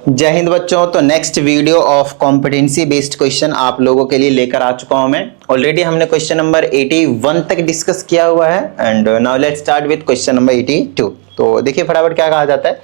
जय हिंद बच्चों। तो next video of competency based question आप लोगों के लिए लेकर आ चुका हूं मैं। ऑलरेडी हमने क्वेश्चन नंबर 81 तक डिस्कस किया हुआ है and now let's start with question number 82। तो देखिए फटाफट क्या कहा जाता है,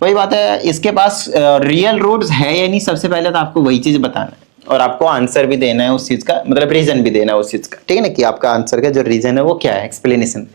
वही बात है, इसके पास रियल रूट्स है या नहीं, सबसे पहले तो आपको वही चीज बताना है और आपको आंसर भी देना है उस चीज का, मतलब रीजन भी देना है उस चीज का, ठीक है ना, कि आपका आंसर का जो रीजन है वो क्या है, एक्सप्लेनेशन।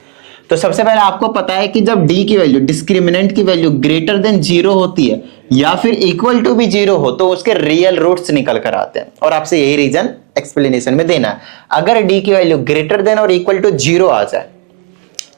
तो सबसे पहले आपको पता है कि जब डी की वैल्यू, डिस्क्रिमिनेंट की वैल्यू ग्रेटर देन जीरो होती है या फिर इक्वल टू भी जीरो हो तो उसके रियल रूट्स निकल कर आते हैं और आपसे यही रीजन एक्सप्लेनेशन में देना है। अगर डी की वैल्यू ग्रेटर देन और इक्वल टू जीरो आ जाए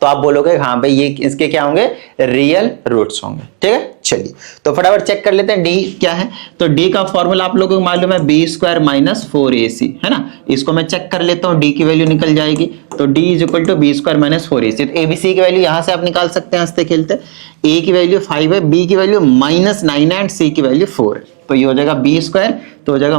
तो आप बोलोगे हाँ भाई ये इसके क्या होंगे, रियल रूट्स होंगे, ठीक है। चलिए तो फटाफट चेक कर लेते हैं डी क्या है। तो डी का फॉर्मूला आप लोगों को मालूम है बी स्क्वायर माइनस 4ac, है ना। इसको मैं चेक कर लेता हूँ, डी की वैल्यू निकल जाएगी तो D is equal to B square minus 4ac। तो एबीसी की वैल्यू यहां से आप निकाल सकते हैं हंसते खेलते। ए की वैल्यू 5 है, बी की वैल्यू -9 है एंड सी की वैल्यू 4 है। तो ये हो जाएगा बी स्क्वायर, तो हो जाएगा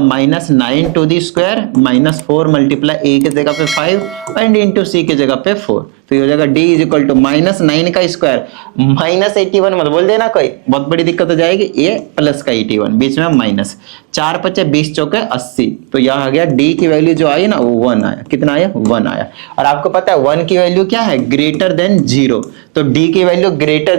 -9 टू दी स्क्वायर -4 मल्टीप्लाई ए की जगह पे 5 एंड इंटू सी की जगह पे 4। तो ये हो जाएगा डी इज इक्वल टू -9 का स्क्वायर -81 मत बोल देना कोई, बहुत बड़ी दिक्कत हो जाएगी। ए प्लस का 81 बीच में माइनस, 4 पचे 20 चौके 80। तो यहाँ आ गया डी की वैल्यू जो आई ना वो 1 आया। कितना आया? 1 आया। और आपको पता है 1 की वैल्यू क्या है, ग्रेटर देन जीरो। तो डी की वैल्यू ग्रेटर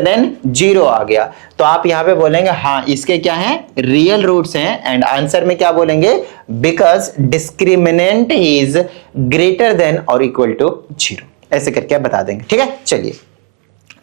देन जीरो आ गया तो आप यहाँ पे बोलेंगे हाँ इसके क्या है, रियल रूट्स हैं। एंड आंसर में क्या बोलेंगे, because discriminant is greater than और इक्वल टू जीरो, ऐसे करके आप बता देंगे, ठीक है। चलिए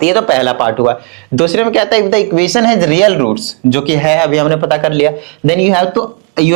तो ये तो पहला पार्ट हुआ। दूसरे में क्या आता है, the equation has real roots, जो कि है अभी हमने पता कर लिया। Then you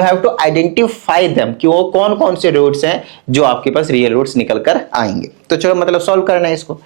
have to identify them कि वो कौन कौन से रूट्स हैं जो आपके पास रियल रूट्स निकल कर आएंगे। तो चलो मतलब सॉल्व करना है इसको।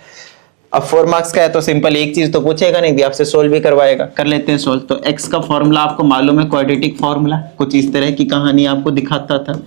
अब 4 मार्क्स का है तो सिंपल एक चीज तो पूछेगा नहीं भी, आपसे सोल्व भी करवाएगा। कर लेते हैं सोल्व। तो x का फॉर्मूला आपको मालूम है, क्वाड्रेटिक फॉर्मूला कुछ इस तरह की कहानी आपको दिखाता था,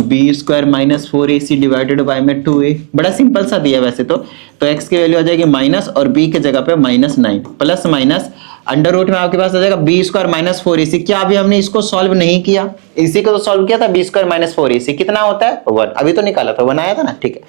B square minus 4ac divided by में 2a। बड़ा सिंपल सा दिया वैसे तो x की वैल्यू आ जाएगी माइनस और b की जगह पे -9 प्लस माइनस अंडर रूट में आपके पास आ जाएगा बी स्क्वायर माइनस 4ac। क्या अभी हमने इसको सॉल्व नहीं किया, इसी को तो सॉल्व किया था, बी स्क्वायर माइनस 4ac कितना होता है 1, अभी तो निकाला था 1 आया था ना, ठीक है।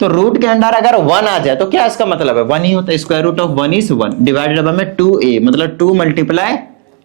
तो रूट के अंदर अगर 1 आ जाए तो क्या इसका मतलब है 1 ही होता है, square root of 1 is 1 divided by में 2a, मतलब 2 मल्टीप्लाई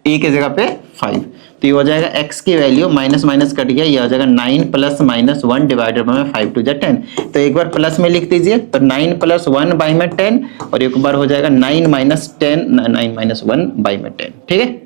a की जगह पे 5। तो ये हो जाएगा x की वैल्यू माइनस माइनस कट गया, ये हो जाएगा 9 प्लस माइनस 1 डिवाइडेड बाय में 5 टू जा 10। तो एक बार प्लस में लिख दीजिए, तो 9 प्लस 1 बाय में 10 और एक बार हो जाएगा 9 माइनस 1 बाय में 10, ठीक है।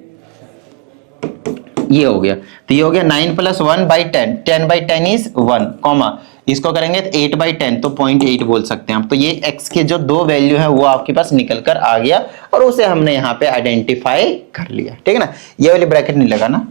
ये हो गया, तो ये हो गया 9 plus 1 by 10, 10 by 10 is 1 comma, इसको करेंगे 8 बाई 10 तो 0.8 बोल सकते हैं हम। तो ये x के जो दो वैल्यू है वो आपके पास निकल कर आ गया और उसे हमने यहाँ पे आइडेंटिफाई कर लिया, ठीक है ना। ये वाली ब्रैकेट नहीं लगाना,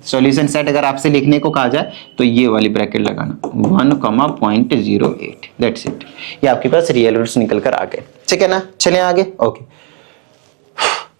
सॉल्यूशन सेट अगर आपसे लिखने को कहा जाए तो ये वाली ब्रैकेट लगाना 1,0.08, दैट्स इट। ये आपके पास रियल रूट्स निकल कर आ गए, ठीक है ना। चलिए आगे, ओके।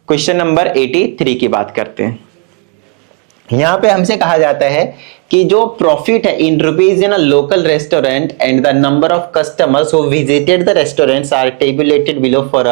क्वेश्चन नंबर 83 की बात करते हैं। यहां पे हमसे कहा जाता है कि जो प्रॉफिट है in rupees in a local restaurant and the number of customers who visited the restaurants are tabulated below for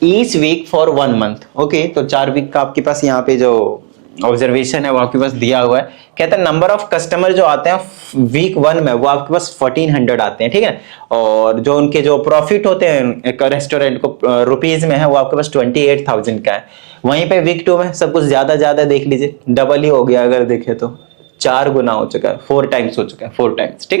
each week for 1 month. Okay, तो 4 वीक का आपके पास यहाँ पे जो ऑब्जर्वेशन है वो आपके पास दिया हुआ है। कहता है नंबर ऑफ कस्टमर जो आते हैं वीक 1 में वो आपके पास 1400 आते हैं, ठीक है। और जो उनके जो प्रॉफिट होते हैं एक रेस्टोरेंट को रुपीज में है वो आपके पास 28,000 का है। वहीं पे वीक 2 में सब कुछ ज्यादा देख लीजिए, डबल ही हो गया, अगर देखे तो 4 गुना हो चुका है, 4 टाइम्स हो चुका है, 4 टाइम्स, ठीक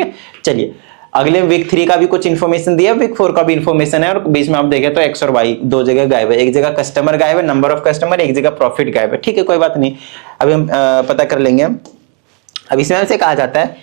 है। चलिए अगले वीक 3 का भी कुछ इन्फॉर्मेशन दिया, वीक 4 का भी इन्फॉर्मेशन है और बीच में आप देखें तो एक्स और वाई दो जगह गायब है, एक जगह कस्टमर गायब है, नंबर ऑफ कस्टमर, एक जगह प्रॉफिट गायब है, ठीक है, कोई बात नहीं, अभी हम पता कर लेंगे। अब इसमें हमसे कहा जाता है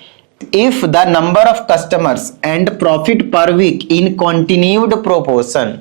if the number of customers and profit per week in continued proportion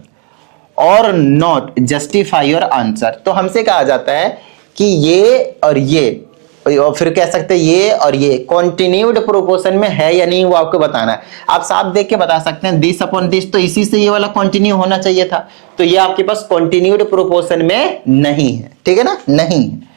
और नॉट जस्टिफाई योर आंसर। तो हमसे कहा जाता है कि ये और ये और फिर कह सकते हैं ये और ये कंटिन्यूड प्रोपोर्शन में है या नहीं वो आपको बताना है। आप साफ देख के बता सकते हैं दिस अपॉन दिस, तो इसी से ये वाला कंटिन्यू होना चाहिए था, तो ये आपके पास कंटिन्यूड प्रोपोर्शन में नहीं है, ठीक है ना, नहीं है।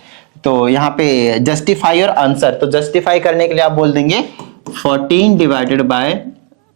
तो यहाँ पे जस्टिफाई योर आंसर, तो जस्टिफाई करने के लिए आप बोल देंगे 14 डिवाइडेड बाय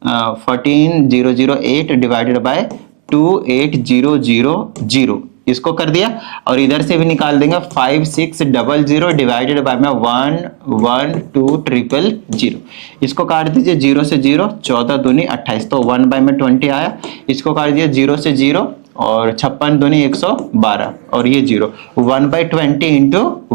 14008 डिवाइडेड बाय 28000, इसको कर दिया और इधर से भी निकाल देंगे 5600 डिवाइडेड बाय में 112000, इसको काट दीजिए 0 से 0, 14 दूनी 28, तो 1 बाय में 20 आया। इसको काट दिया 0 से 0 और 56 दूनी 112 और ये 0, 1/20 इंटू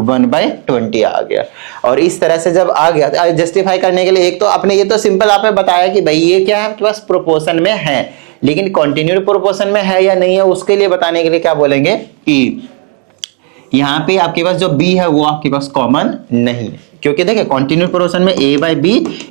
1/20 आ गया। और इस तरह से जब आ गया जस्टिफाई करने के लिए एक तो आपने ये तो सिंपल आपने बताया कि भाई ये क्या है आपके पास प्रोपोर्शन में है, लेकिन कॉन्टिन्यूड प्रोपोर्शन में है या नहीं है उसके लिए बताने के लिए क्या बोलेंगे कि यहाँ पे आपके पास जो b है वो आपके पास कॉमन नहीं है, क्योंकि देखिए कॉन्टिन्यूड प्रोपोर्शन में a/b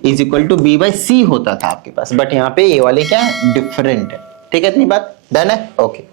is equal to b/c होता था आपके पास, बट यहाँ पे ये वाले क्या है डिफरेंट है। ठीक है, इतनी बात डन है। ओके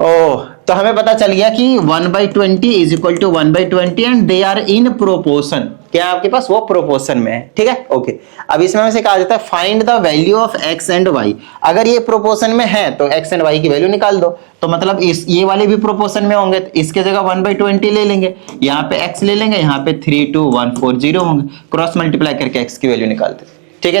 तो हमें पता चल गया कि 1/20 is equal to 1/20 and they are in proportion, क्या आपके पास वो प्रोपोर्शन में है। ठीक है, ओके। अब इसमें से कहा जाता है find the value of x and y। अगर ये प्रोपोर्शन में है तो x एंड y की वैल्यू निकाल दो, तो मतलब इस ये वाले भी प्रोपोर्शन में होंगे तो इसके जगह 1/20 ले लेंगे, यहाँ पे x ले लेंगे, यहाँ पे 32140 होंगे, क्रॉस मल्टीप्लाई करके x की वैल्यू निकालते। ठीक है,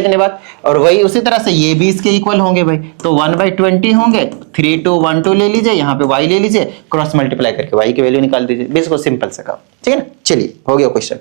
इतनी बात। और वही उसी तरह से ये भी इसके इक्वल होंगे भाई, तो 1/20 होंगे, 3212 ले लीजिए, यहाँ पे y ले लीजिए, क्रॉस मल्टीप्लाई करके y की वैल्यू निकाल दीजिए। बिल्कुल सिंपल सा काम। ठीक है ना, चलिए हो गया क्वेश्चन,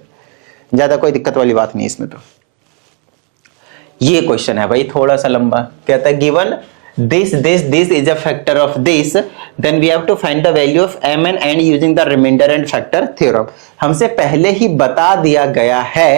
ज्यादा कोई दिक्कत वाली बात नहीं इसमें। तो ये क्वेश्चन है भाई थोड़ा सा लंबा, कहता है given this is a factor of this, then we have to find the value of m and n using the remainder and factor theorem। हमसे पहले ही बता दिया गया है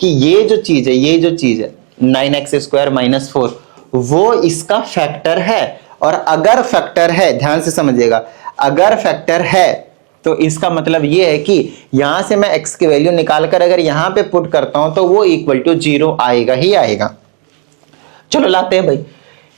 कि ये जो चीज है 9x² - 4 वो इसका फैक्टर है, और अगर फैक्टर है, ध्यान से समझिएगा, अगर फैक्टर है तो इसका मतलब ये है कि यहां से मैं x की वैल्यू निकालकर अगर यहां पे पुट करता हूं तो वो इक्वल टू 0 आएगा ही आएगा। चलो लाते हैं भाई,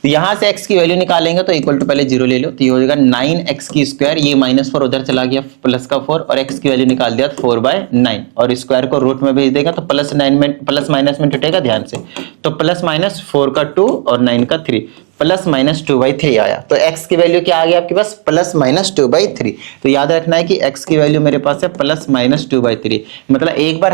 यहां से x की वैल्यू निकालेंगे तो इक्वल टू पहले 0 ले लो, तो ये हो जाएगा 9x², ये -4 उधर चला गया प्लस का 4, और x की वैल्यू निकाल दिया 4/9, और स्क्वायर को रूट में भेज देगा तो +9 में प्लस माइनस में टूटेगा ध्यान से, तो +4 का 2 और 9 का 3, +-2/3 आया। तो x की वैल्यू क्या आ गया आपके पास +-2/3। तो याद रखना है कि x की वैल्यू मेरे पास है +-2/3, मतलब एक बार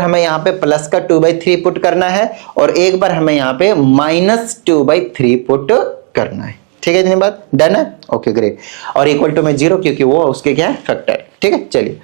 हमें यहाँ पे प्लस का 2/3 पुट करना है और एक बार हमें यहाँ पे -2/3 पुट करना है। ठीक है, इतनी बात डन है। ओके ग्रेट, और इक्वल टू में 0 क्योंकि वो उसके क्या है फैक्टर। ठीक है, चलिए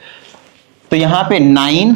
तो यहाँ पे 9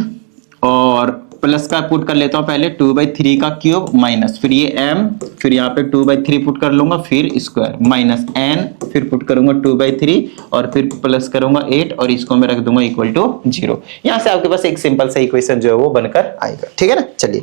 और प्लस का पुट कर लेता हूं पहले 2/3 का क्यूब माइनस, फिर ये m, फिर यहाँ पे 2/3 पुट कर लूंगा, फिर स्क्वायर माइनस n, फिर पुट करूंगा 2/3 और फिर प्लस करूंगा 8 और इसको मैं रख दूंगा इक्वल टू 0। यहां से आपके पास एक सिंपल सा इक्वेशन जो है वो बनकर आएगा। ठीक है ना, चलिए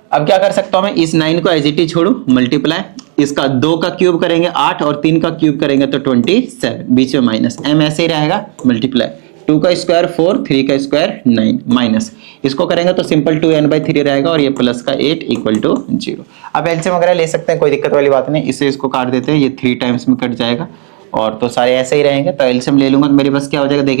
अब क्या कर सकता हूं मैं, इस 9 को एज इट इज छोड़ू, मल्टीप्लाई, इसका 2 का क्यूब करेंगे 8 और 3 का क्यूब करेंगे तो 27, बीच में माइनस, m ऐसे ही रहेगा, मल्टीप्लाई 2 का स्क्वायर 4, 3 का स्क्वायर 9, माइनस इसको करेंगे तो सिंपल 2n/3 रहेगा और ये प्लस का 8 इक्वल टू 0। अब एलसीएम वगैरह ले सकते हैं, कोई दिक्कत वाली बात नहीं, इससे इसको काट देते हैं, ये 3 टाइम्स में कट जाएगा और तो सारे ऐसे ही रहेंगे। तो एलसीएम ले लूंगा तो मेरे पास क्या हो जाएगा देख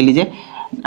लीजिए,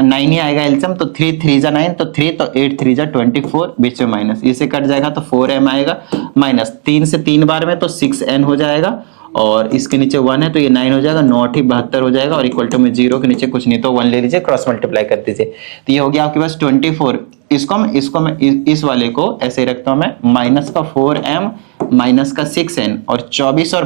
9 ही आएगा एलसीएम, तो 3 3 जा 9, तो 3 तो 8 3 जा 24, बीच में माइनस, इसे कट जाएगा तो 4m आएगा, माइनस 3 से 3 बार में तो 6n हो जाएगा, और इसके नीचे 1 है तो ये 9 हो जाएगा, 9 8 72 हो जाएगा, और इक्वल टू में 0 के नीचे कुछ नहीं तो 1 ले लीजिए, क्रॉस मल्टीप्लाई कर दीजिए, तो ये हो गया आपके पास 24। इसको मैं इस वाले को ऐसे ही रखता हूं मैं, माइनस का 4m माइनस का 6n और 24 और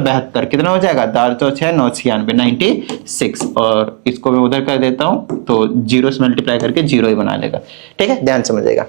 72 कितना हो जाएगा, 4 तो 6 9 96 96, और इसको मैं उधर कर देता हूं तो 0 से मल्टीप्लाई करके 0 ही बना लेगा। ठीक है, ध्यान समझिएगा।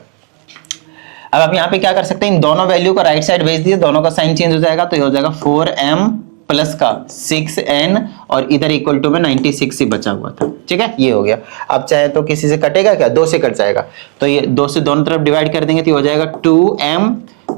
अब आप यहाँ पे क्या कर सकते हैं, इन दोनों वैल्यू को राइट साइड भेज दीजिए, दोनों का साइन चेंज हो जाएगा, तो ये हो जाएगा 4m प्लस का 6n और इधर इक्वल टू में 96 ही बचा हुआ था। ठीक है, ये हो गया। अब चाहे तो किसी से कटेगा क्या, 2 से कट जाएगा, तो ये 2 से दोनों तरफ डिवाइड कर देंगे तो ये हो जाएगा 2m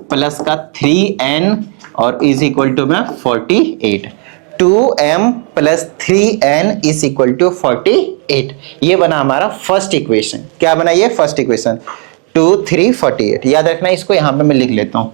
प्लस का 3n और इज इक्वल टू में 48। 2m plus 3n is equal to 48। ये बना हमारा फर्स्ट इक्वेशन। क्या बना ये फर्स्ट इक्वेशन, 2 3 48। याद रखना, इसको यहां पे मैं लिख लेता हूं,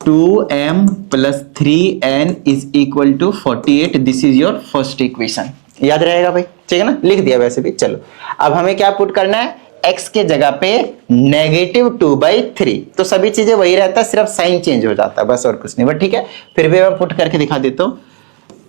2m plus 3n is equal to 48। This is your first equation. याद रहेगा भाई, ठीक है ना, लिख दिया वैसे भी। चलो अब हमें क्या पुट करना है, x के जगह पे -2/3, तो सभी चीजें वही रहता है, सिर्फ साइन चेंज हो जाता है बस, और कुछ नहीं। बट ठीक है, फिर भी मैं पुट करके दिखा देता हूं,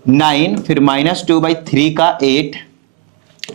9 फिर -2/3 का 8,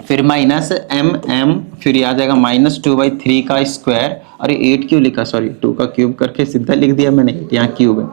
फिर माइनस m, फिर आ जाएगा -2/3 का स्क्वायर, अरे 8 क्यों लिखा, सॉरी 2 का क्यूब करके सीधा लिख दिया मैंने, यहाँ क्यूब है,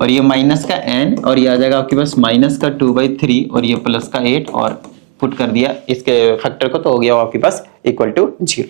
और ये माइनस का n, और ये आ जाएगा आपके पास माइनस का 2/3 और ये प्लस का 8, और पुट कर दिया इसके फैक्टर को, तो हो गया आपके पास इक्वल टू 0।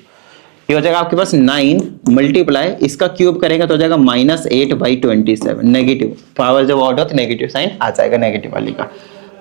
ये हो जाएगा आपके पास 9 मल्टीप्लाई, इसका क्यूब करेंगे तो हो जाएगा -8/27, नेगेटिव पावर जब ऑड हो तो नेगेटिव साइन आ जाएगा नेगेटिव वाली का,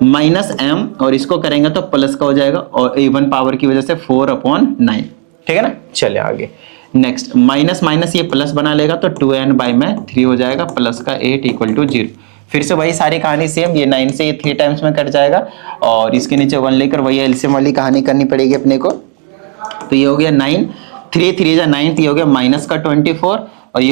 माइनस एम और इसको करेंगे तो प्लस का हो जाएगा और इवन पावर की वजह से 4/9, ठीक है ना। चलिए आगे नेक्स्ट, माइनस माइनस ये प्लस बना लेगा तो 2n/3 हो जाएगा, प्लस का 8 = 0। फिर से वही सारी कहानी सेम, ये 9 से ये 3 टाइम्स में कट जाएगा और इसके नीचे 1 लेकर वही एलसीएम वाली कहानी करनी पड़ेगी अपने को। तो ये हो गया 9, 3 3 जा 9, ये हो गया माइनस का 24 और ये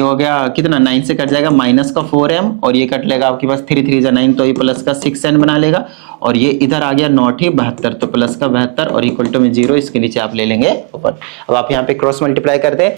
हो गया कितना, 9 से कट जाएगा माइनस का 4m और ये कट लेगा आपके पास 3 3 जा 9, तो ये प्लस का 6n बना लेगा और ये इधर आ गया 9×72, तो प्लस का 72 और इक्वल टू में 0, इसके नीचे आप ले लेंगे ऊपर। अब आप यहाँ पे क्रॉस मल्टीप्लाई कर दे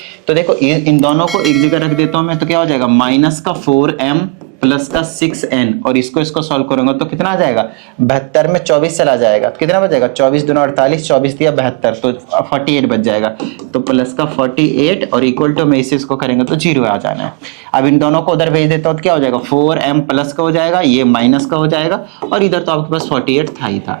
तो देखो इन दोनों को एक जगह रख देता हूँ मैं, तो क्या हो जाएगा माइनस का 4m प्लस का 6n और इसको सॉल्व करूंगा तो कितना आ जाएगा, 72 में 24 चला जाएगा तो कितना बचेगा, 24 दूना 48, 24 दिया 72, तो 48 बच जाएगा। तो प्लस का 48 और इक्वल टू में इसको करेंगे तो 0 आ जाना है। अब इन दोनों को उधर भेज देता हूं तो क्या हो जाएगा, 4m प्लस का हो जाएगा, ये माइनस का हो जाएगा और इधर तो आपके पास 48 था ही था।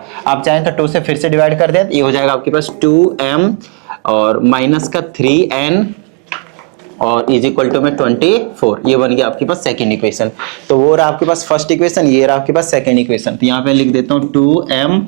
आप चाहें तो 2 से फिर से डिवाइड कर दें, ये हो जाएगा आपके पास 2m और माइनस का 3n और इज इक्वल टू में 24, ये बन गया आपके पास सेकेंड इक्वेशन। तो वो रहा आपके पास फर्स्ट इक्वेशन, ये रहा आपके पास सेकेंड इक्वेशन। तो यहाँ पे लिख देता हूँ 2m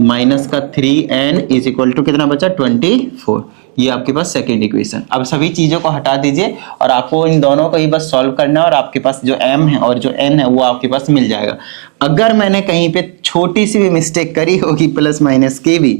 माइनस का 3n इज इक्वल टू कितना बचा, 24, ये आपके पास सेकेंड इक्वेशन। अब सभी चीजों को हटा दीजिए और आपको इन दोनों को ही बस सॉल्व करना है और आपके पास जो m है और जो n है वो आपके पास मिल जाएगा। अगर मैंने कहीं पे छोटी सी भी मिस्टेक करी होगी प्लस माइनस की भी,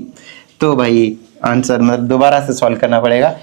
तो भाई आंसर मतलब दोबारा से सॉल्व करना पड़ेगा,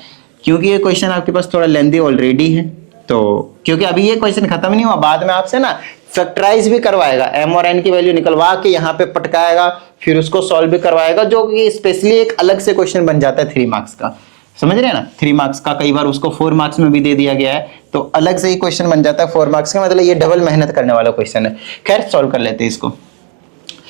क्योंकि ये क्वेश्चन आपके पास थोड़ा लेंथी ऑलरेडी है। तो क्योंकि अभी ये क्वेश्चन खत्म नहीं हुआ, बाद में आपसे ना फैक्टराइज भी करवाएगा, m और n की वैल्यू निकलवा के यहाँ पे पटकाएगा, फिर उसको सॉल्व भी करवाएगा, जो कि स्पेशली एक अलग से क्वेश्चन बन जाता है 3 मार्क्स का। समझ रहे हैं ना, 3 मार्क्स का कई बार उसको 4 मार्क्स में भी दे दिया गया है, तो अलग से ही क्वेश्चन बन जाता है 4 मार्क्स का, मतलब ये डबल मेहनत करने वाला क्वेश्चन है। खैर सॉल्व कर लेते हैं इसको।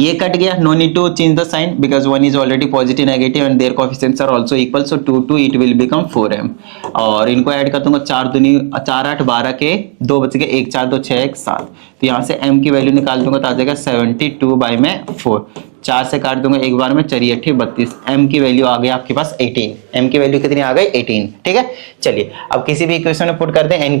ये कट गया, no need to change the sign because 1 is already positive negative and their coefficients are also equal, so 2 it will become 4m और इनको ऐड कर दूंगा, 4 दूनी 4 8 12 के 2 बच गए, 1 4 2 6 1 7, तो यहाँ से m की वैल्यू निकाल दूंगा तो आ जाएगा 72/4, 4 से काट दूंगा एक बार में, 4 8 32, m की वैल्यू आ गई आपके पास 18, m की वैल्यू कितनी आ गई 18, ठीक है। चलिए अब किसी भी इक्वेशन में पुट करते हैं, n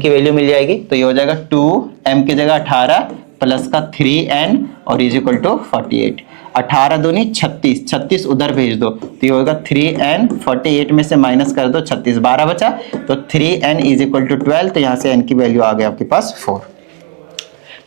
की वैल्यू मिल जाएगी, तो ये हो जाएगा 2m की जगह 18 प्लस का 3n और इज इक्वल टू 48, 18 दूनी 36, 36 उधर भेज दो तो ये होगा 3n, 48 में से माइनस कर दो 36, 12 बचा, तो 3n इज इक्वल टू 12, तो यहाँ से n की वैल्यू आ गई आपके पास 4।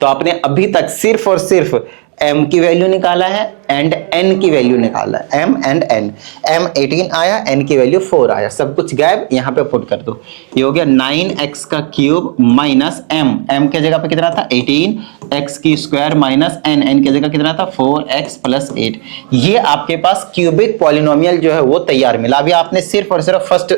तो आपने अभी तक सिर्फ और सिर्फ m की वैल्यू निकाला है एंड n की वैल्यू निकाला है, m एंड n, m 18 आया, n की वैल्यू 4 आया, सब कुछ गायब, यहाँ पे पुट कर दो। ये हो गया 9x का क्यूब माइनस m के जगह पे कितना था 18, x की स्क्वायर माइनस n की जगह कितना था 4x प्लस 8। ये आपके पास क्यूबिक पॉलिनोमियल जो है वो तैयार मिला। अभी आपने सिर्फ और सिर्फ फर्स्ट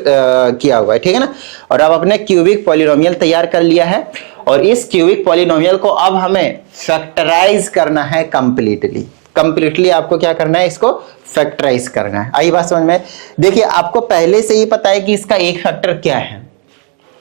किया हुआ है, ठीक है ना, और अब आपने क्यूबिक पॉलिनोमियल तैयार कर लिया है और इस क्यूबिक पॉलिनोमियल को अब हमें फैक्टराइज करना है कंप्लीटली आपको क्या करना है, इसको फैक्टराइज करना है। आई बात समझ में। देखिए आपको पहले से ही पता है कि इसका एक फैक्टर क्या है,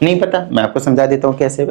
नहीं पता, मैं आपको समझा देता हूं कैसे।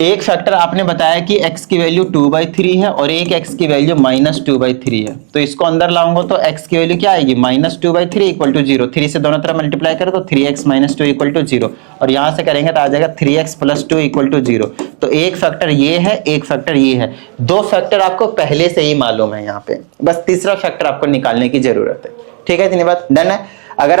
एक फैक्टर आपने बताया कि x की वैल्यू 2/3 है और एक x की वैल्यू -2/3 है, तो इसको अंदर लाऊंगा तो x की वैल्यू क्या आएगी -2/3 इक्वल टू 0, 3 से दोनों तरफ मल्टीप्लाई करो तो 3x - 2 इक्वल टू 0 और यहां से करेंगे तो आ जाएगा 3x + 2 इक्वल टू 0। तो एक फैक्टर ये है, एक फैक्टर ये है, 2 फैक्टर आपको पहले से ही मालूम है यहाँ पे, बस तीसरा फैक्टर आपको निकालने की जरूरत है, ठीक है। इतनी बात डन है। अगर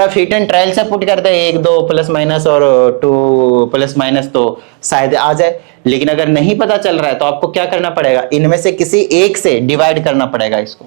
आप हिट एंड ट्रायल से पुट करते हैं 1 2 प्लस माइनस और 2 प्लस माइनस तो शायद आ जाए, लेकिन अगर नहीं पता चल रहा है तो आपको क्या करना पड़ेगा, इनमें से किसी एक से डिवाइड करना पड़ेगा इसको,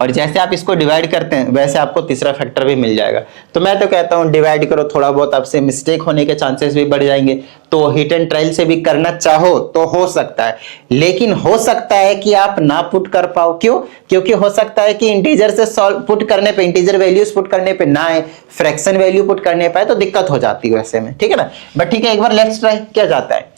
और जैसे आप इसको डिवाइड करते हैं वैसे आपको तीसरा फैक्टर भी मिल जाएगा। तो मैं तो कहता हूं डिवाइड करो, थोड़ा बहुत आपसे मिस्टेक होने के चांसेस भी बढ़ जाएंगे, तो हिट एंड ट्रायल से भी करना चाहो तो हो सकता है, लेकिन हो सकता है कि आप ना पुट कर पाओ। क्यों? क्योंकि हो सकता है कि इंटीजर से सॉल्व पुट करने पे, इंटीजर वैल्यूज पुट करने पे ना आए, फ्रैक्शन वैल्यू पुट करने पाए तो दिक्कत हो जाती है वैसे में, ठीक है ना। बट ठीक है, एक बार लेट्स ट्राई, क्या जाता है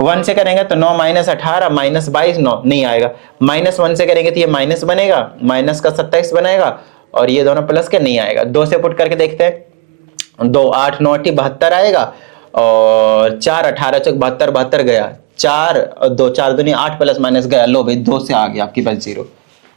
1 से करेंगे तो 9 - 18 -22 9 नहीं आएगा, -1 से करेंगे तो ये माइनस बनेगा, माइनस का 27 बनेगा और ये दोनों प्लस के नहीं आएगा। 2 से पुट करके देखते हैं, 2 8 9 72 आएगा और 4 18 चौक 72 72 गया, 4 2 4 दूनी 8 प्लस माइनस गया, लो भाई 2 से आ गया आपके पास 0,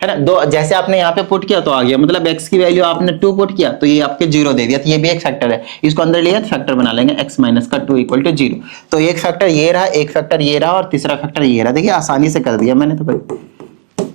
है ना। 2 जैसे आपने यहाँ पे पुट किया तो आ गया, मतलब x की वैल्यू आपने 2 पुट किया तो ये आपके 0 दे दिया, तो ये भी एक फैक्टर है, इसको अंदर लिया तो फैक्टर बना लेंगे x - का 2 इक्वल टू 0। तो एक फैक्टर ये रहा, एक फैक्टर ये रहा और तीसरा फैक्टर ये रहा। देखिए आसानी से कर दिया मैंने तो भाई,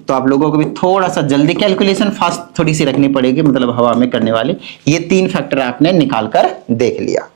तो आप लोगों को भी थोड़ा सा जल्दी कैलकुलेशन फास्ट थोड़ी सी रखनी पड़ेगी, मतलब हवा में करने वाले। ये 3 फैक्टर आपने निकाल कर देख लिया,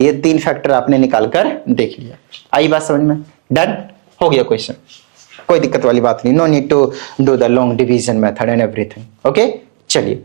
ये 3 फैक्टर आपने निकाल कर देख लिया। आई बात समझ में? डन हो गया क्वेश्चन, कोई दिक्कत वाली बात नहीं, no need to do the long division method and everything. Okay चलिए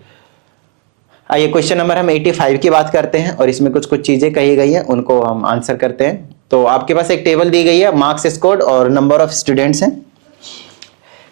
आइए क्वेश्चन नंबर हम 85 की बात करते हैं, और इसमें कुछ कुछ चीजें कही गई हैं, उनको हम आंसर करते हैं। तो आपके पास एक टेबल दी गई है, मार्क्स स्कोर्ड और नंबर ऑफ स्टूडेंट्स हैं।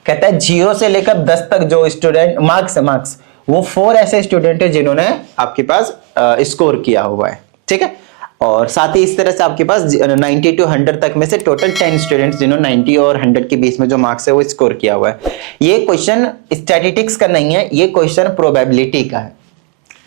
कहता है 0 से लेकर 10 तक जो स्टूडेंट मार्क्स वो 4 ऐसे स्टूडेंट है जिन्होंने आपके पास स्कोर किया हुआ है, ठीक है। और साथ ही इस तरह से आपके पास 90 to 100 तक में से टोटल 10 स्टूडेंट्स जिन्होंने 90 और 100 के बीच में जो मार्क्स है वो स्कोर किया हुआ है। ये क्वेश्चन स्टैटिस्टिक्स का नहीं है, ये क्वेश्चन प्रोबेबिलिटी का है,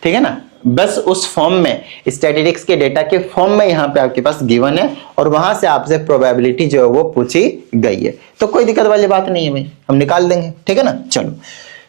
ठीक है ना। बस उस फॉर्म में स्टैटिस्टिक्स के डेटा के फॉर्म में यहाँ पे आपके पास गिवन है, और वहां से आपसे प्रोबेबिलिटी जो है वो पूछी गई है। तो कोई दिक्कत वाली बात नहीं है भाई, हम निकाल देंगे, ठीक है ना। चलो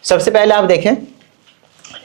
सबसे पहले आप देखें,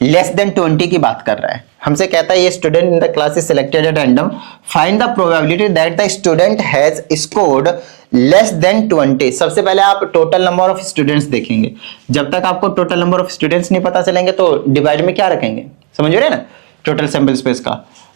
लेस देन 20 की बात कर रहा है, हमसे कहता है ये student in the class is selected at random, find the probability that the student has scored less than 20। सबसे पहले आप टोटल नंबर ऑफ स्टूडेंट्स देखेंगे। जब तक आपको टोटल नंबर ऑफ स्टूडेंट्स नहीं पता चलेंगे तो डिवाइड में क्या रखेंगे, समझ रहे हैं ना, टोटल सैंपल स्पेस का।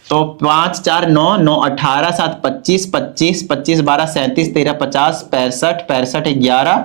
तो 5 4 9 9 18 7 25 25 25 12 37 13 50 65 65 11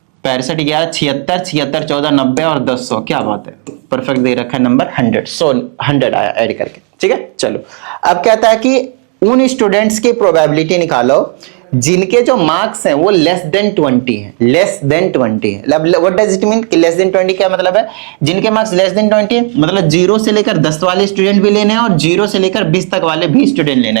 65 11 76 76 14 90 और 10 100। क्या बात है, परफेक्ट दे रखा है नंबर 100, सो 100 आया ऐड करके, ठीक है। चलो अब कहता है कि उन स्टूडेंट्स की प्रोबेबिलिटी निकालो जिनके जो मार्क्स हैं वो लेस देन 20 है, लेस देन 20 है। व्हाट डज इट मीन कि लेस देन 20 क्या मतलब है, जिनके मार्क्स लेस देन 20 है मतलब 0 से लेकर 10 वाले स्टूडेंट भी लेने हैं और 0 से लेकर 20 तक वाले भी स्टूडेंट लेने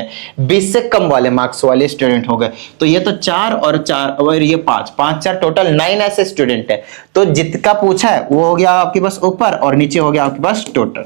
हैं। 20 से कम वाले मार्क्स वाले स्टूडेंट हो गए, तो ये तो 4 और 4 और ये 5 5 4 टोटल 9 ऐसे स्टूडेंट है। तो जितना पूछा है वो हो गया आपके पास ऊपर और नीचे हो गया आपके पास टोटल।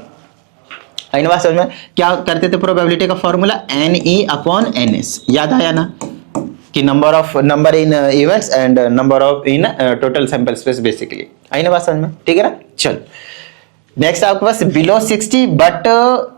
आइए बात समझ में, क्या करते थे प्रोबेबिलिटी का फॉर्मूला NE/NS, याद आया ना, कि number in events and number of in total sample space basically. आई ना बात समझ में, ठीक है ना। चलो नेक्स्ट आपके पास बिलो 60 बट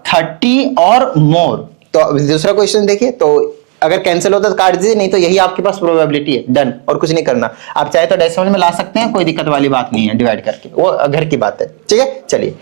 30 और मोर। तो दूसरा क्वेश्चन देखिए, तो अगर कैंसिल होता तो काट दीजिए, नहीं तो यही आपके पास प्रोबेबिलिटी है, डन, और कुछ नहीं करना। आप चाहे तो डेसिमल में ला सकते हैं, कोई दिक्कत वाली बात नहीं है, डिवाइड करके, वो घर की बात है, ठीक है। चलिए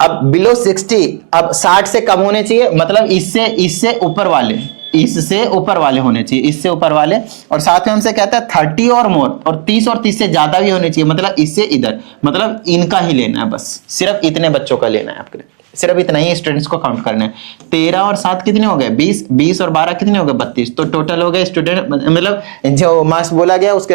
अब बिलो 60, अब 60 से कम होने चाहिए, मतलब इससे ऊपर वाले, इससे ऊपर वाले होने चाहिए, इससे ऊपर वाले, और साथ में हमसे कहता है 30 और मोर, और 30 और 30 से ज्यादा भी होने चाहिए, मतलब इससे इधर, मतलब इनका ही लेना है, बस सिर्फ इतने बच्चों का लेना है आपके, सिर्फ इतना ही स्टूडेंट्स को काउंट करना है। 13 और 7 कितने हो गए, 20, 20 और 12 कितने हो गए, 32। तो टोटल हो गए स्टूडेंट, मतलब जो मार्क्स बोला गया उसके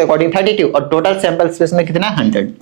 अकॉर्डिंग 32, और टोटल सैंपल स्पेस में कितना 100।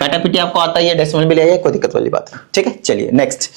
काटापीटी आपको आता है, डेसिमल भी ले, कोई दिक्कत वाली बात है, ठीक है। चलिए नेक्स्ट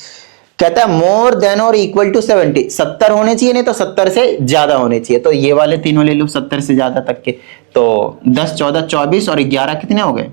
कहता है मोर देन और इक्वल टू 70, 70 होने चाहिए, नहीं तो 70 से ज्यादा होने चाहिए। तो ये वाले तीनों ले लो 70 से ज्यादा तक के, तो 10 14 24 और 11 कितने हो गए,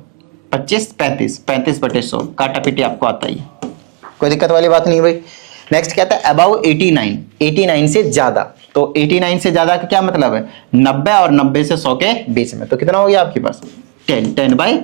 25 35, 35/100। काटापीटी आपको आता ही है, कोई दिक्कत वाली बात नहीं भाई। नेक्स्ट कहता है अबाउ 89, 89 से ज्यादा। तो 89 से ज्यादा का क्या मतलब है, 90 और 90 से 100 के बीच में। तो कितना हो गया आपके पास 10/100,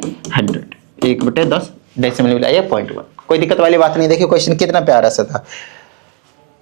1/10 डेसिमल मिला, 0.1। कोई दिक्कत वाली बात नहीं। देखिए क्वेश्चन कितना प्यारा सा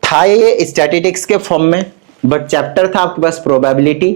था ये स्टैटिस्टिक्स के फॉर्म में, बट चैप्टर था आपके पास प्रोबेबिलिटी,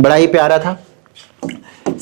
बड़ा ही प्यारा था।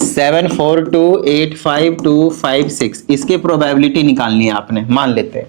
7 4 2 8 5 2 5 6 इसकी प्रोबेबिलिटी निकालनी है आपने, मान लेते हैं,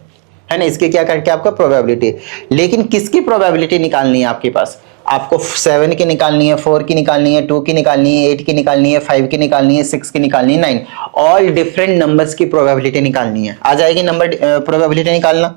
है ना। इसके क्या करके आपका प्रोबेबिलिटी, लेकिन किसकी प्रोबेबिलिटी निकालनी है आपके पास, आपको 7 की निकालनी है, 4 की निकालनी है, 2 की निकालनी है, 8 की निकालनी है, 5 की निकालनी है, 6 की निकालनी है, 9, ऑल डिफरेंट नंबर्स की प्रोबेबिलिटी निकालनी है। आ जाएगी नंबर प्रोबेबिलिटी निकालना,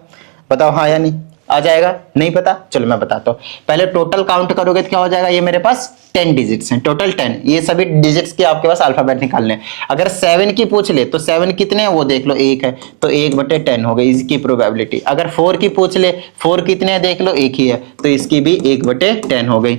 बताओ हाँ या नहीं, आ जाएगा, नहीं पता, चलो मैं बताता हूँ। पहले टोटल काउंट करोगे तो क्या हो जाएगा, ये मेरे पास 10 डिजिट्स हैं, टोटल 10, ये सभी डिजिट्स के आपके पास अल्फाबेट निकालने हैं। अगर 7 की पूछ ले तो 7 कितने हैं वो देख लो, 1 है, तो 1/10 हो गई इसकी प्रोबेबिलिटी। अगर 4 की पूछ ले, 4 कितने हैं देख लो, 1 ही है, तो इसकी भी 1/10 हो गई।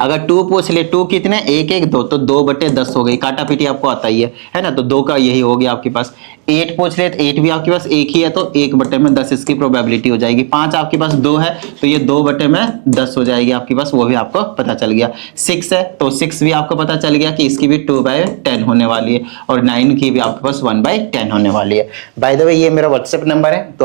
अगर 2 पूछ ले, 2 कितने, 1 1 2, तो 2/10 हो गई। काटापीटी आपको आता ही है ना, तो 2 का यही हो गया आपके पास। 8 पूछ ले तो 8 भी आपके पास 1 ही है, तो 1/10 इसकी प्रोबेबिलिटी हो जाएगी। 5 आपके पास 2 है, तो ये 2/10 हो जाएगी आपके पास, वो भी आपको पता चल गया। 6 है तो 6 भी आपको पता चल गया कि इसकी भी 2/10 होने वाली है, और 9 की भी आपके पास 1/10 होने वाली है। बाय द वे ये मेरा व्हाट्सएप नंबर है, तो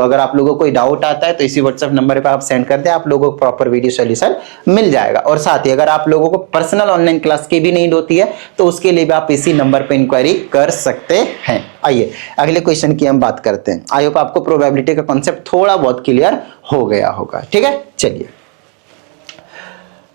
अगर आप लोगों को कोई डाउट आता है तो इसी व्हाट्सएप नंबर पर आप सेंड कर दे, आप लोगों को प्रॉपर वीडियो सोल्यूशन मिल जाएगा। और साथ ही अगर आप आप लोगों को पर्सनल ऑनलाइन क्लास की भी नीड होती है तो उसके लिए भी आप इसी नंबर पे इंक्वायरी कर सकते हैं। आइए अगले क्वेश्चन की हम बात करते हैं। आई होप आपको प्रोबेबिलिटी का कॉन्सेप्ट थोड़ा बहुत क्लियर हो गया होगा। ठीक है, चलिए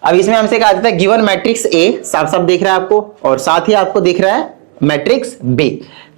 अब इसमें हमसे कहा जाता है गिवन मैट्रिक्स ए, साफ साफ दिख रहा है आपको, और साथ ही आपको दिख रहा है मैट्रिक्स बी।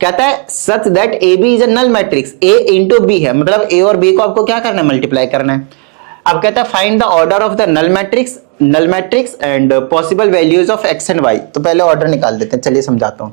कहता है such that A B is a null matrix, A into B है, मतलब ए और बी को आपको क्या करना है, मल्टीप्लाई करना है। अब कहता है find the order of the null matrix and possible values of X and Y. तो पहले ऑर्डर निकाल देते हैं, चलिए समझाता हूं।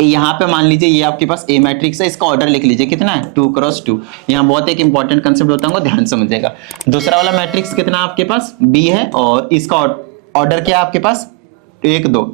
यहाँ पे मान लीजिए ये आपके पास ए मैट्रिक्स है, इसका ऑर्डर लिख लीजिए कितना है 2 क्रॉस 2। यहाँ बहुत एक इंपॉर्टेंट कंसेप्ट होता है, ध्यान समझिएगा। दूसरा वाला मैट्रिक्स कितना आपके पास बी है और इसका ऑर्डर क्या है आपके पास 1 2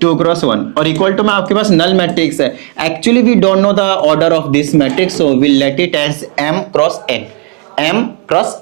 2 क्रॉस 1 और इक्वल टू में आपके पास नल मैट्रिक्स है। Actually we don't know the order of this matrix, so will let it as m cross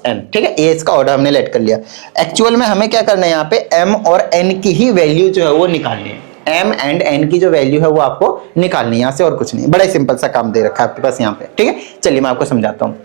n। ठीक है, ये इसका ऑर्डर हमने लेट कर लिया। एक्चुअल में हमें क्या करना है, यहाँ पे m और n की ही वैल्यू जो है वो निकालनी है। m एंड n की जो वैल्यू है वो आपको निकालनी है, यहाँ से और कुछ नहीं। बड़ा ही सिंपल सा काम दे रखा है आपके पास यहाँ पे। ठीक है, चलिए मैं आपको समझाता हूँ।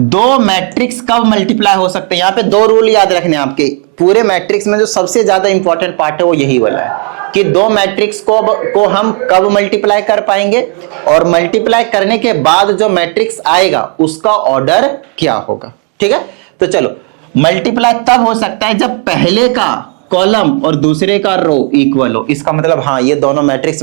दो मैट्रिक्स कब मल्टीप्लाई हो सकते हैं, यहाँ पे 2 रूल याद रखने हैं आपके। पूरे मैट्रिक्स में जो सबसे ज्यादा इंपॉर्टेंट पार्ट है वो यही वाला है कि दो मैट्रिक्स को हम कब मल्टीप्लाई कर पाएंगे, और मल्टीप्लाई करने के बाद जो मैट्रिक्स आएगा उसका ऑर्डर क्या होगा। ठीक है, तो चलो मल्टीप्लाई तब हो सकता है जब पहले का कॉलम और दूसरे का रो इक्वल हो। इसका मतलब हाँ, ये दोनों मैट्रिक्स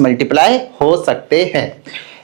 मल्टीप्लाई हो सकते हैं।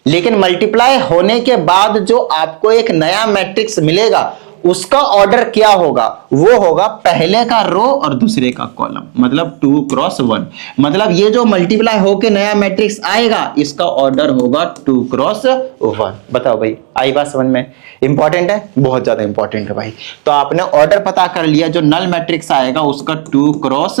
लेकिन मल्टीप्लाई होने के बाद जो आपको एक नया मैट्रिक्स मिलेगा उसका ऑर्डर क्या होगा, वो होगा पहले का रो और दूसरे का कॉलम, मतलब 2 क्रॉस 1। मतलब ये जो मल्टीप्लाई होके नया मैट्रिक्स आएगा इसका ऑर्डर होगा 2 क्रॉस 1। बताओ भाई, आई बात समझ में? इंपॉर्टेंट है, बहुत ज्यादा इंपॉर्टेंट है भाई। तो आपने ऑर्डर पता कर लिया, जो नल मैट्रिक्स आएगा उसका 2 क्रॉस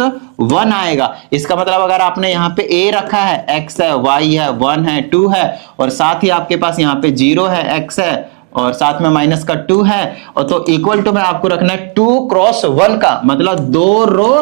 1 आएगा। इसका मतलब अगर आपने यहाँ पे a रखा है, x है, y है, 1 है, 2 है, और साथ ही आपके पास यहाँ पे 0 है, x है, और साथ में माइनस का 2 है, और तो इक्वल टू में आपको रखना है 2 क्रॉस 1 का, मतलब 2 रो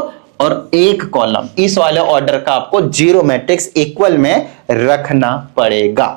और 1 कॉलम। इस वाले ऑर्डर का आपको 0 मैट्रिक्स इक्वल में रखना पड़ेगा।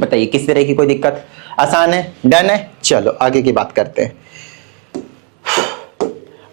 बताइए किस तरह की कोई दिक्कत? आसान है, डन है। चलो आगे की बात करते हैं।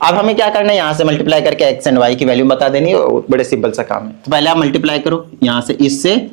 अब हमें क्या करना है, यहां से मल्टीप्लाई करके एक्स एंड वाई की वैल्यू बता देनी है। बड़े सिंपल सा काम है। तो पहले आप मल्टीप्लाई करो, यहां से इससे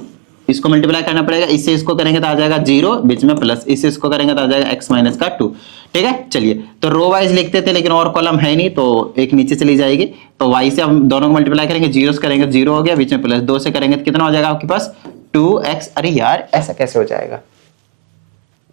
इसको मल्टीप्लाई करना पड़ेगा, इससे इसको करेंगे तो आ जाएगा 0, बीच में प्लस, इससे इसको करेंगे तो आ जाएगा x माइनस का 2। ठीक है, चलिए तो रो वाइज लिखते थे लेकिन और कॉलम है नहीं तो एक नीचे चली जाएगी। तो y से हम दोनों को मल्टीप्लाई करेंगे, 0 से करेंगे 0 हो गया, बीच में प्लस, 2 से करेंगे तो कितना हो जाएगा आपके पास 2x। अरे यार ऐसा कैसे हो जाएगा,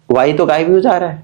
y तो गायब भी हो जा रहा है।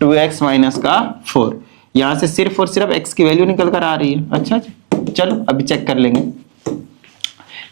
टू एक्स माइनस का 4, यहां से सिर्फ और सिर्फ x की वैल्यू निकल कर आ रही है। अच्छा जी, चलो अभी चेक कर लेंगे।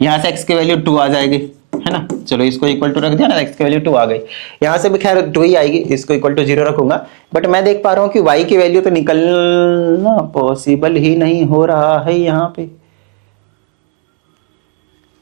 यहां से x की वैल्यू 2 आ जाएगी, है ना। चलो इसको इक्वल टू रख दिया ना, x की वैल्यू 2 आ गई। यहां से भी खैर 2 ही आएगी, इसको इक्वल टू 0 रखूंगा। बट मैं देख पा रहा हूं कि y की वैल्यू तो निकलना पॉसिबल ही नहीं हो रहा है यहाँ पे।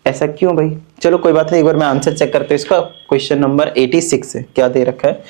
ऐसा क्यों भाई? चलो कोई बात नहीं, एक बार मैं आंसर चेक करता हूँ इसका। क्वेश्चन नंबर 86 है, क्या दे रखा है,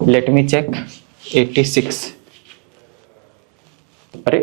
लेट मी चेक। 86, अरे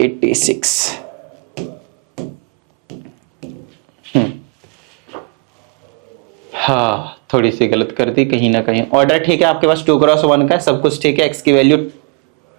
86, हाँ थोड़ी सी गलत कर दी कहीं ना कहीं। ऑर्डर ठीक है आपके पास 2 क्रॉस 1 का, सब कुछ ठीक है। x की वैल्यू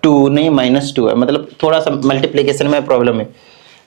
2 नहीं -2 है, मतलब थोड़ा सा मल्टीप्लीकेशन में प्रॉब्लम है,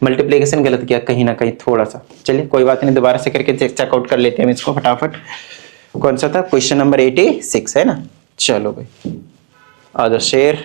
मल्टीप्लीकेशन गलत किया कहीं ना कहीं थोड़ा सा। चलिए कोई बात नहीं, दोबारा से करके चेकआउट कर लेते हैं इसको फटाफट। कौन सा था? क्वेश्चन नंबर 86 है ना। चलो भाई आ जाओ शेर,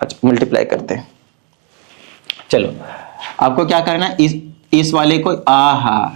अच्छा मल्टीप्लाई करते हैं। चलो आपको क्या करना है, इस वाले को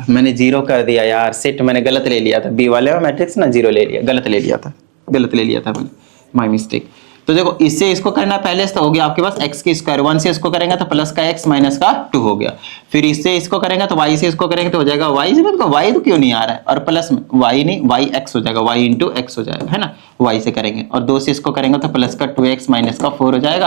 मैंने 0 कर दिया यार, सेट मैंने गलत ले लिया था। बी वाले में मैट्रिक्स ना 0 ले लिया, गलत ले लिया था मैंने, माय मिस्टेक। तो देखो इससे इसको करना पहले से तो हो गया आपके पास x की स्क्वायर, 1 से इसको करेंगे तो प्लस का x माइनस का 2 हो गया। फिर इससे इसको करेंगे तो y से इसको करेंगे तो हो जाएगा y से, मतलब y तो क्यों नहीं आ रहा है, और प्लस में y नहीं yx हो जाएगा, y इंटू x हो जाएगा, है ना। y से करेंगे और 2 से इसको करेंगे तो प्लस का 2x माइनस का 4 हो जाएगा।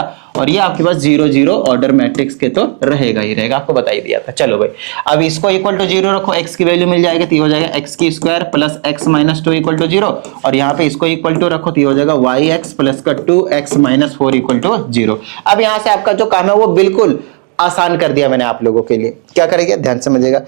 और ये आपके पास 0 0 ऑर्डर मैट्रिक्स के तो रहेगा ही रहेगा, आपको बता ही दिया था। चलो भाई अब इसको इक्वल टू 0 रखो, x की वैल्यू मिल जाएगी तो ये हो जाएगा x की square plus x minus 2 equal to 0, और यहाँ पे इसको इक्वल टू रखो तो ये हो जाएगा yx प्लस का 2x माइनस 4 इक्वल टू 0। अब यहाँ से आपका जो काम है वो बिल्कुल आसान कर दिया मैंने आप लोगों के लिए। क्या करेंगे, ध्यान समझिएगा।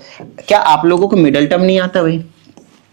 क्या आप लोगों को मिडल टर्म नहीं आता भाई?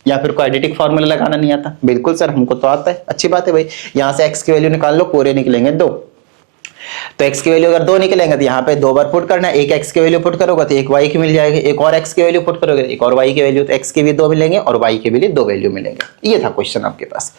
या फिर क्वाड्रेटिक फॉर्मूला लगाना नहीं आता? बिल्कुल सर, हमको तो आता है। अच्छी बात है भाई। यहाँ से x की वैल्यू निकाल लो, पूरे निकलेंगे 2। तो x की वैल्यू अगर 2 निकलेंगे तो यहाँ पे 2 बार पुट करना है। एक x की वैल्यू पुट करोगे तो एक y की मिल जाएगी, एक और x की वैल्यू पुट करोगे एक और y की वैल्यू, तो x के भी 2 मिलेंगे और y के भी 2 वैल्यू मिलेंगे। ये था क्वेश्चन आपके पास,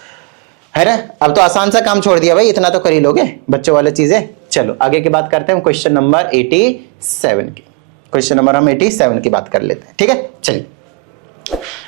है ना? अब तो आसान सा काम छोड़ दिया भाई, इतना तो कर ही लोगे बच्चों वाले चीजें। चलो आगे की बात करते हैं क्वेश्चन नंबर 87 की। क्वेश्चन नंबर हम 87 की बात कर लेते हैं, ठीक है? चलिए,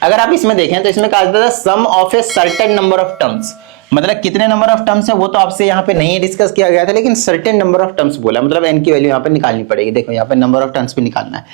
अगर आप इसमें देखें तो इसमें कहा जाता है sum of a certain number of terms, मतलब कितने नंबर ऑफ टर्म्स है वो तो आपसे यहाँ पे नहीं डिस्कस किया गया था, लेकिन सर्टेन नंबर ऑफ टर्म्स बोला, मतलब n की वैल्यू यहाँ पे निकालनी पड़ेगी। देखो यहाँ पे नंबर ऑफ टर्म्स भी निकालना है।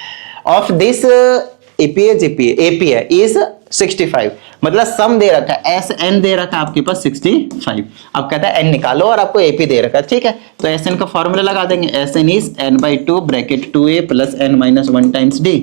ऑफ दिस एपीए इज 65, मतलब सम दे रखा है, एस एन दे रखा है आपके पास 65। अब कहता है एन निकालो और आपको एपी दे रखा है, ठीक है? तो एस एन का फॉर्मूला लगा देंगे, S N is n/2 bracket 2a plus n-1 times D.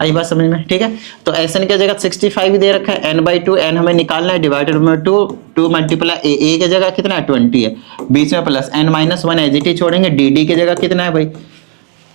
आई बात समझ में, ठीक है? तो एस एन की जगह 65 दे रखा है, n/2 n हमें निकालना है, डिवाइडेड बाय 2 मल्टीप्लाई a की जगह कितना है 20 है, बीच में plus n-1 as it is छोड़ेंगे, dd की जगह कितना है भाई?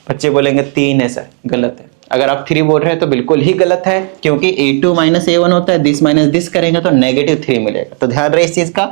बच्चे बोलेंगे 3 है सर, गलत है। अगर आप 3 बोल रहे हैं तो बिल्कुल ही गलत है, क्योंकि a2 माइनस a1 होता है, दिस माइनस दिस करेंगे तो -3 मिलेगा। तो ध्यान रहे इस चीज का, है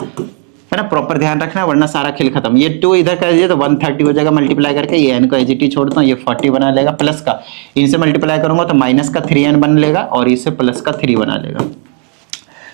ना? प्रॉपर ध्यान रखना, वरना सारा खेल खत्म। ये 2 इधर कर दिए तो 130 हो जाएगा मल्टीप्लाई करके, ये n को एज इट इज छोड़ता हूँ, ये 40 बना लेगा, प्लस का इनसे मल्टीप्लाई करूंगा तो माइनस का 3n बन लेगा और इससे प्लस का 3 बना लेगा। तो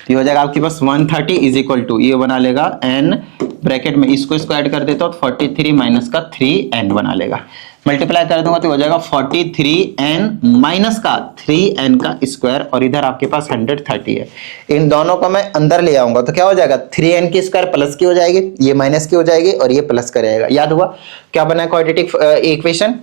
ये हो जाएगा आपके पास 130 इज इक्वल टू, ये बना लेगा n ब्रैकेट में इसको ऐड कर देता हूँ तो 43 माइनस का 3n बना लेगा। मल्टीप्लाई कर दूंगा तो हो जाएगा 43n माइनस का 3n का स्क्वायर, और इधर आपके पास 130 है। इन दोनों को मैं अंदर ले आऊंगा तो क्या हो जाएगा? 3n की स्क्वायर प्लस की हो जाएगी, ये माइनस की हो जाएगी और ये प्लस का रहेगा। याद हुआ क्या बना है quadratic equation?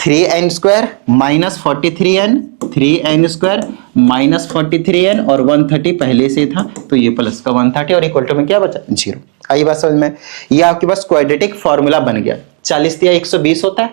3n square minus 43n, 3n square minus 43n और 130 पहले से था तो ये प्लस का 130 और इक्वल टू में क्या बचा? 0। आई बात समझ में? ये आपके पास क्वाड्रेटिक फॉर्मूला बन गया। 40 दिया 120 होता है,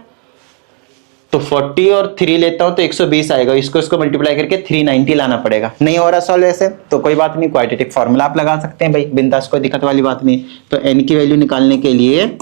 तो 40 और 3 लेता हूं तो 120 आएगा, इसको मल्टीप्लाई करके 390 लाना पड़ेगा। नहीं हो रहा सॉल्व ऐसे तो कोई बात नहीं, क्वाड्रेटिक फॉर्मूला आप लगा सकते हैं भाई, बिंदास, कोई दिक्कत वाली बात नहीं। तो n की वैल्यू निकालने के लिए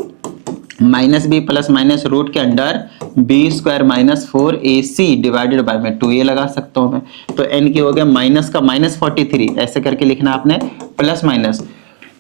minus B plus minus root के under B square minus 4ac divided by में 2a लगा सकता हूं मैं। तो n की हो गया माइनस का -43, ऐसे करके लिखना आपने, प्लस माइनस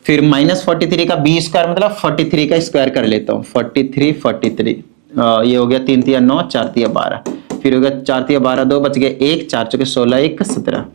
फिर -43 का b स्क्वायर मतलब 43 का स्क्वायर कर लेता हूँ, 43 ये हो गया 3 तिया 9, 4 तिया 12, फिर हो गया 4 तिया 12, 2 बच गए 1, 4 चौके 16, 1 17,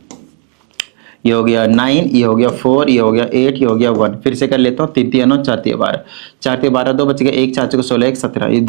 ये हो गया 9, ये हो गया 4, ये हो गया 8, ये हो गया 1, फिर से कर लेता हूँ 3 तिया 9, 4 तिया 12, 4 तिया 12, 2 बच गए 1, 4 चौके 16, 1 17, ये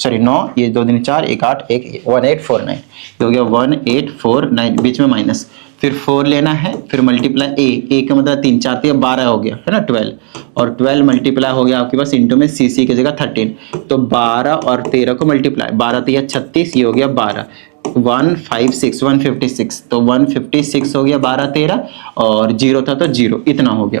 9, ये 2 दिन 4, 1 8, 1 1849, ये हो गया 1849, बीच में माइनस, फिर 4 लेना है, फिर मल्टीप्लाई a का मतलब 3, 4 तिया 12 हो गया, है ना 12, और 12 मल्टीप्लाई हो गया आपके पास इंटू में cc की जगह 13, तो 12 और 13 को मल्टीप्लाई, 12 तिया 36, ये हो गया 12, 156 तो 156 हो गया 12 13 और 0 था तो 0, इतना हो गया,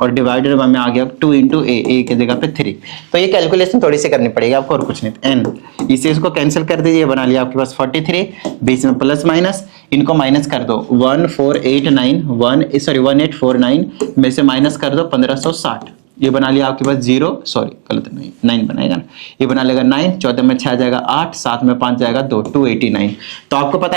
और डिवाइडेड में आ गया 2 इंटू a की जगह पे 3। तो ये कैलकुलेशन थोड़ी सी करनी पड़ेगी आपको और कुछ नहीं, n इसे इसको कैंसिल कर दीजिए, बना लिया आपके पास 43, बीच में प्लस माइनस, इनको माइनस कर दो 1849 में से माइनस कर दो 1560, ये बना लिया आपके पास 0, सॉरी गलत नहीं 9 बनाएगा ना, ये बना लेगा 9, 14 में 6 जाएगा 8, 7 में 5 जाएगा 2, 289। तो आपको पता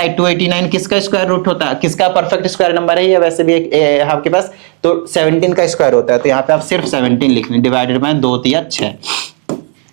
है 289 किसका स्क्वायर रूट होता है, किसका परफेक्ट स्क्वायर नंबर है ये? वैसे भी आपके पास तो 17 का स्क्वायर होता है, तो यहाँ पे आप सिर्फ 17 लिख लें, डिवाइडेड बाय 2 तिया 6।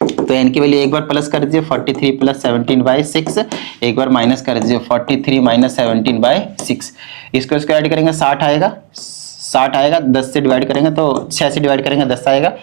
तो n की वैल्यू एक बार प्लस कर दीजिए 43 प्लस 17/6, एक बार माइनस कर दीजिए 43 माइनस 17/6, इसको ऐड करेंगे 60 आएगा, 60 आएगा, 10 से डिवाइड करेंगे तो 6 से डिवाइड करेंगे 10 आएगा,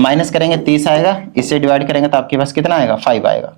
माइनस करेंगे 30 आएगा, इससे डिवाइड करेंगे तो आपके पास कितना आएगा? 5 आएगा,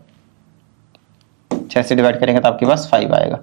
6 से डिवाइड करेंगे तो आपके पास 5 आएगा,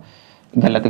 गलत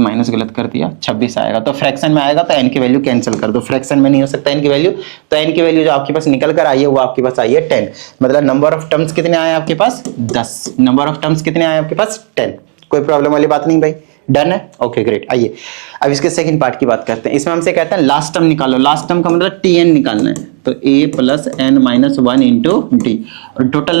माइनस गलत कर दिया, 26 आएगा। तो फ्रैक्शन में आएगा तो n की वैल्यू कैंसिल कर दो, फ्रैक्शन में नहीं हो सकता n की वैल्यू, तो n की वैल्यू जो आपके पास निकल कर आई है वो आपके पास आई है 10, मतलब नंबर ऑफ टर्म्स कितने आए आपके पास? 10, नंबर ऑफ टर्म्स कितने आए आपके पास? 10। कोई प्रॉब्लम वाली बात नहीं भाई, डन है, ओके ग्रेट। आइए अब इसके सेकंड पार्ट की बात करते हैं। इसमें हमसे कहते हैं लास्ट टर्म निकालो, लास्ट टर्म का मतलब tn निकालना है, तो a plus n minus 1 into D, और टोटल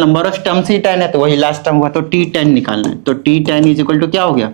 नंबर ऑफ टर्म्स ही 10 है तो वही लास्ट टर्म हुआ, तो t10 निकालना है। तो t10 इज इक्वल टू क्या हो गया?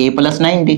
a प्लस 9d,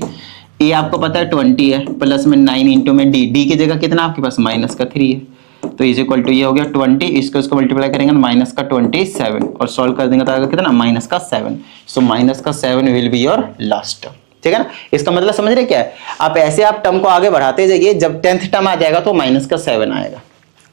a आपको पता है 20 है, प्लस में 9 इंटू में d की जगह कितना आपके पास? माइनस का 3 है, तो इज इक्वल टू ये हो गया 20, इसको मल्टीप्लाई करेंगे माइनस का 27 और सॉल्व कर देंगे तो आएगा कितना? माइनस का 7, सो माइनस का 7 will be your last term. ठीक है ना। इसका मतलब समझ रहे क्या है, आप ऐसे आप टर्म को आगे बढ़ाते जाइए, जब 10th टर्म आ जाएगा तो माइनस का 7 आएगा।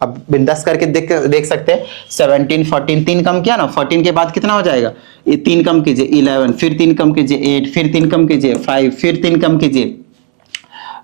अब बिंदास करके देख सकते हैं, 17 14 तीन कम किया ना, 14 के बाद कितना हो जाएगा, ये 3 कम कीजिए 11, फिर 3 कम कीजिए 8, फिर 3 कम कीजिए 5, फिर 3 कम कीजिए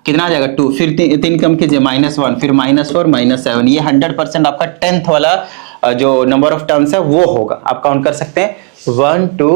कितना आ जाएगा 2, फिर 3 कम कीजिए -1, फिर -4 -7। ये 100% आपका 10th वाला जो नंबर ऑफ टर्म्स है वो होगा। आप काउंट कर सकते हैं 1 2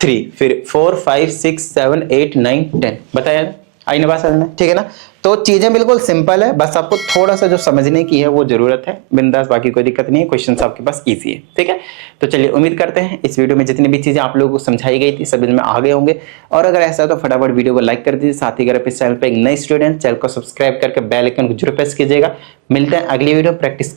3, फिर 4 5 6 7 8 9 10। बताया आई ना बात समझ में, ठीक है ना। तो चीजें बिल्कुल सिंपल है, बस आपको थोड़ा सा जो समझने की है वो जरूरत है, बिंदास, बाकी कोई दिक्कत नहीं है, क्वेश्चंस आपके पास इजी है, ठीक है। तो चलिए उम्मीद करते हैं इस वीडियो में जितनी भी चीजें आप लोगों को समझाई गई थी सब इनमें आ गए होंगे। और अगर ऐसा है तो फटाफट वीडियो को लाइक कर दीजिए, साथ ही अगर आप इस चैनल पर एक नए स्टूडेंट, चैनल को सब्सक्राइब करके बेल आइकन को जरूर प्रेस कीजिएगा। मिलते हैं अगली वीडियो, प्रैक्टिस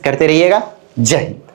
करते रहिएगा। जय हिंद।